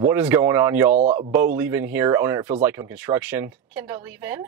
What is going on, y'all? Bo Levin here, owner It Feels Like Home Construction. Kendall Levin.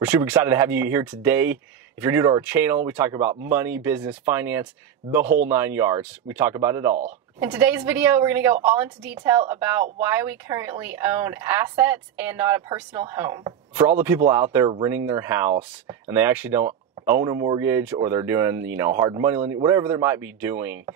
We're super excited to have you here today. If you're new to our channel, we talk about money, business, finance, the whole 9 yards. We talk about it all. In today's video, we're going to go all into detail about why we currently own assets and not a personal home. For all the people out there renting their house and they actually don't own a mortgage, or they're doing, hard money lending, whatever they might be doing,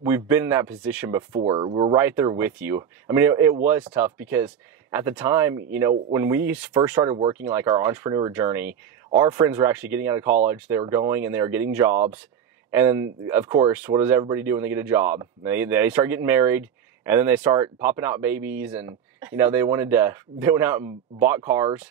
we've been in that position before. We're right there with you. I mean, it was tough because at the time, when we first started working like our entrepreneur journey, our friends were actually getting out of college. They were going and they were getting jobs. And then, of course, what does everybody do when they get a job? They start getting married, and then they start popping out babies, and they went out and bought cars,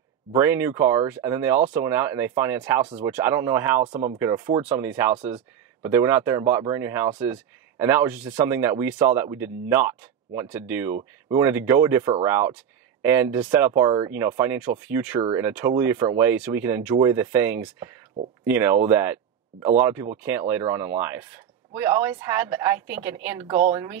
brand new cars, and then they also went out and they financed houses, which I don't know how some of them could afford some of these houses, but they went out there and bought brand new houses, and that was just something that we saw that we did not want to do. We wanted to go a different route and to set up our financial future in a totally different way so we can enjoy the things that a lot of people can't later on in life. We always had, I think, an end goal, and we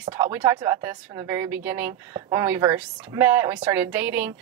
talked about this from the very beginning when we first met and we started dating.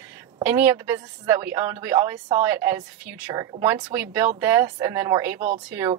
Any of the businesses that we owned, we always saw it as future. Once we build this and then we're able to,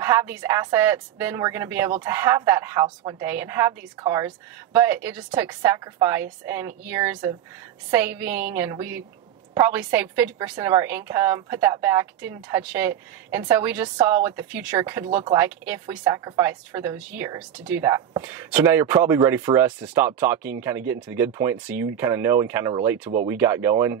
have these assets, then we're going to be able to have that house one day and have these cars. But it just took sacrifice and years of saving, and we probably saved 50% of our income, put that back, didn't touch it. And so we just saw what the future could look like if we sacrificed for those years to do that. So now you're probably ready for us to stop talking, kind of get into the good points so you kind of know and kind of relate to what we got going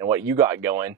and what you got going.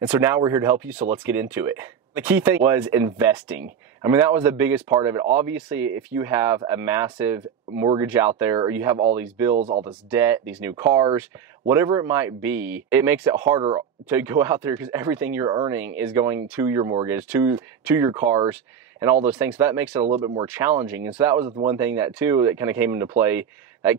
And so now we're here to help you, so let's get into it. The key thing was investing. I mean, that was the biggest part of it. Obviously, if you have a massive mortgage out there, or you have all these bills, all this debt, these new cars, whatever it might be, it makes it harder to go out there because everything you're earning is going to your mortgage, to your cars, and all those things. So that makes it a little bit more challenging. And so that was the one thing that kind of came into play that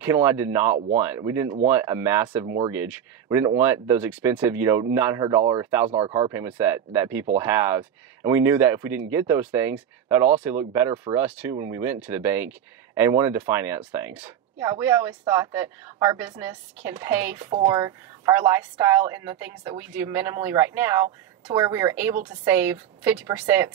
Kendall and I did not want. We didn't want a massive mortgage. We didn't want those expensive, $900, $1,000 car payments that people have. And we knew that if we didn't get those things, that would also look better for us too when we went to the bank and wanted to finance things. Yeah, we always thought that our business can pay for our lifestyle and the things that we do minimally right now, to where we were able to save 50%,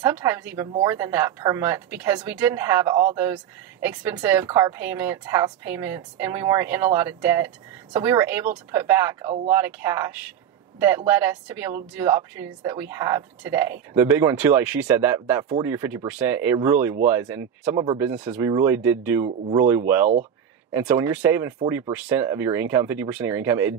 sometimes even more than that per month, because we didn't have all those expensive car payments, house payments, and we weren't in a lot of debt. So we were able to put back a lot of cash that led us to be able to do the opportunities that we have today. The big one too, like she said, that 40 or 50%, it really was. And some of our businesses, we really did do really well. And so when you're saving 40% of your income, 50% of your income, it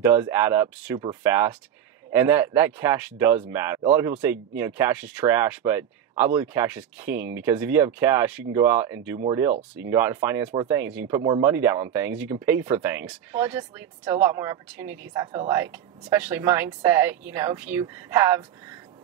does add up super fast. And that cash does matter. A lot of people say, cash is trash, but I believe cash is king, because if you have cash, you can go out and do more deals. You can go out and finance more things. You can put more money down on things. You can pay for things. Well, it just leads to a lot more opportunities, I feel like, especially mindset. If you have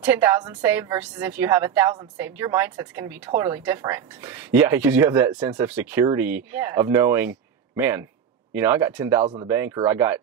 10,000 saved versus if you have 1,000 saved, your mindset's going to be totally different. Yeah, because you have that sense of security of knowing, man, I got 10,000 in the bank, or I got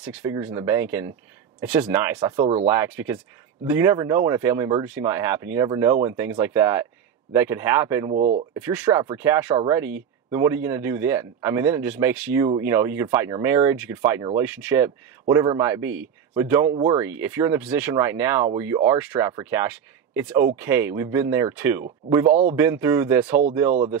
6 figures in the bank, and it's just nice. I feel relaxed because you never know when a family emergency might happen. You never know when things like that could happen. Well, if you're strapped for cash already, then what are you going to do then? I mean, then it just makes you, you could fight in your marriage, you could fight in your relationship, whatever it might be. But don't worry. If you're in the position right now where you are strapped for cash, it's okay. We've been there too. We've all been through this whole deal of the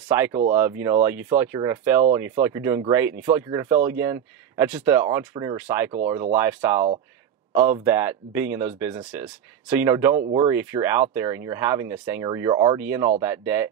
cycle of, like you feel like you're going to fail and you feel like you're doing great and you feel like you're going to fail again. That's just the entrepreneur cycle, or the lifestyle of that, being in those businesses. So, don't worry if you're out there and you're having this thing, or you're already in all that debt,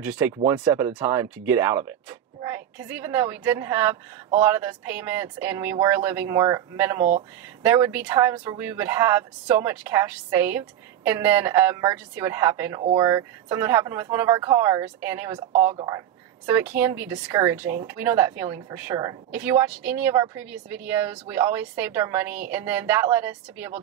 just take one step at a time to get out of it. Right, because even though we didn't have a lot of those payments and we were living more minimal, there would be times where we would have so much cash saved, and then an emergency would happen, or something would happen with one of our cars, and it was all gone. So it can be discouraging. We know that feeling for sure. If you watched any of our previous videos, we always saved our money, and then that led us to be able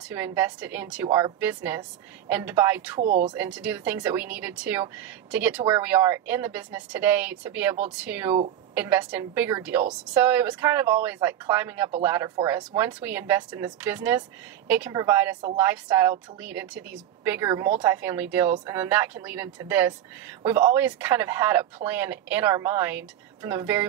to invest it into our business and to buy tools and to do the things that we needed to get to where we are in the business today, to be able to invest in bigger deals. So it was kind of always like climbing up a ladder for us. Once we invest in this business, it can provide us a lifestyle to lead into these bigger multifamily deals, and then that can lead into this. We've always kind of had a plan in our mind from the very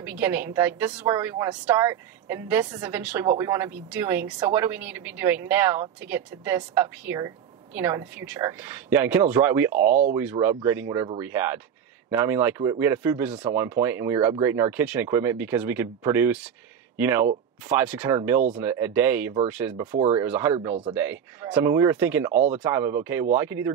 beginning. Like, this is where we want to start, and this is eventually what we want to be doing. So what do we need to be doing now to get to this up here, in the future? Yeah, and Kendall's right. We always were upgrading whatever we had. Now, I mean, like, we had a food business at one point, and we were upgrading our kitchen equipment because we could produce, 500-600 meals in a day versus before it was 100 meals a day. Right. So, I mean, we were thinking all the time of, okay, well, I could either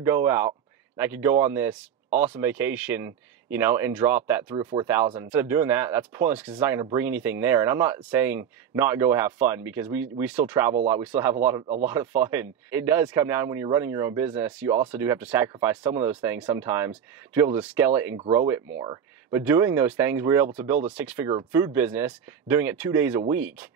go out and I could go on this awesome vacation, and drop that $3,000 or $4,000. Instead of doing that, that's pointless because it's not going to bring anything there. And I'm not saying not go have fun, because we still travel a lot. We still have a lot of fun. It does come down when you're running your own business. You also do have to sacrifice some of those things sometimes to be able to scale it and grow it more. But doing those things, we were able to build a 6-figure food business, doing it 2 days a week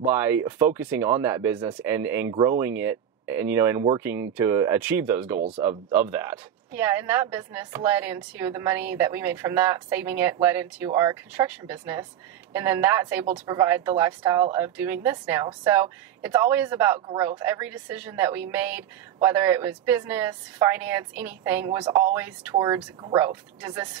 by focusing on that business and growing it, and and working to achieve those goals of that. Yeah, and that business led into the money that we made from that, saving it, led into our construction business. And then that's able to provide the lifestyle of doing this now. So it's always about growth. Every decision that we made, whether it was business, finance, anything, was always towards growth. Does this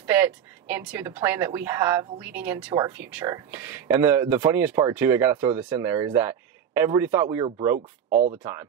fit into the plan that we have leading into our future? And the funniest part, too, I got to throw this in there, is that everybody thought we were broke all the time,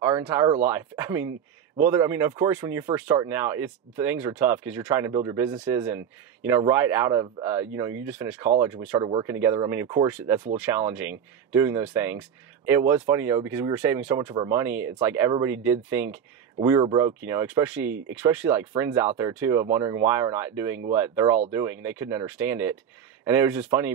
our entire life. I mean, of course, when you're first starting out, things are tough because you're trying to build your businesses, and right out of you just finished college and we started working together. I mean, of course, that's a little challenging doing those things. It was funny though, because we were saving so much of our money. It's like everybody did think we were broke, especially like friends out there too, of wondering why we're not doing what they're all doing. They couldn't understand it, and it was just funny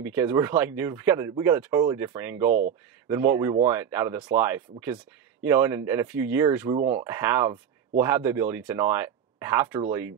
because we were like, dude, we got a totally different end goal than what we want out of this life, because in a few years we'll have the ability to not have to really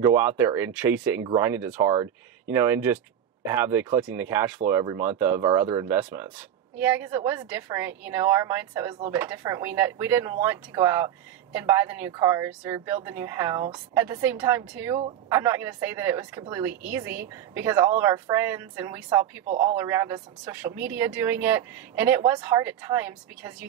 go out there and chase it and grind it as hard, and just have collecting the cash flow every month of our other investments. Yeah, because it was different. Our mindset was a little bit different. We didn't want to go out and buy the new cars or build the new house. At the same time, too, I'm not going to say that it was completely easy, because all of our friends and we saw people all around us on social media doing it. And it was hard at times, because you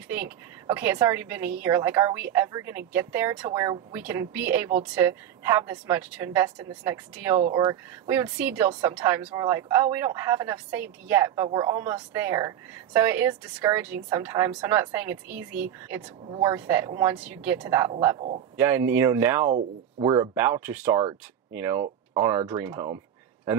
think, okay, it's already been a year. Like, are we ever going to get there to where we can be able to have this much to invest in this next deal? Or we would see deals sometimes where we're like, oh, we don't have enough saved yet, but we're almost there. So it is discouraging sometimes. So I'm not saying it's easy. It's worth it once you get to that level. Yeah, and now we're about to start, on our dream home. And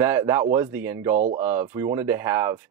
that was the end goal of, we wanted to have,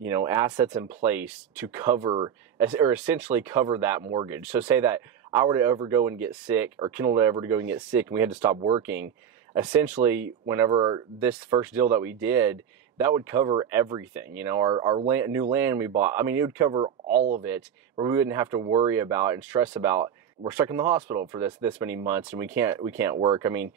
assets in place to cover, or essentially cover that mortgage. So say that I were to ever go and get sick, or Kendall would ever to go and get sick, and we had to stop working. Essentially, whenever this first deal that we did, that would cover everything. Our new land we bought. I mean, it would cover all of it, where we wouldn't have to worry about and stress about, we're stuck in the hospital for this many months and we can't work. I mean,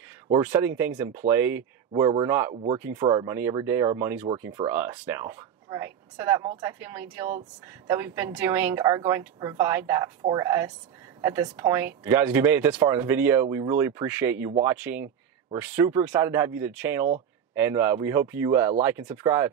we're setting things in play where we're not working for our money every day. Our money's working for us now. Right. So that multifamily deals that we've been doing are going to provide that for us at this point. Guys, if you made it this far in the video, we really appreciate you watching. We're super excited to have you to the channel, and we hope you like and subscribe.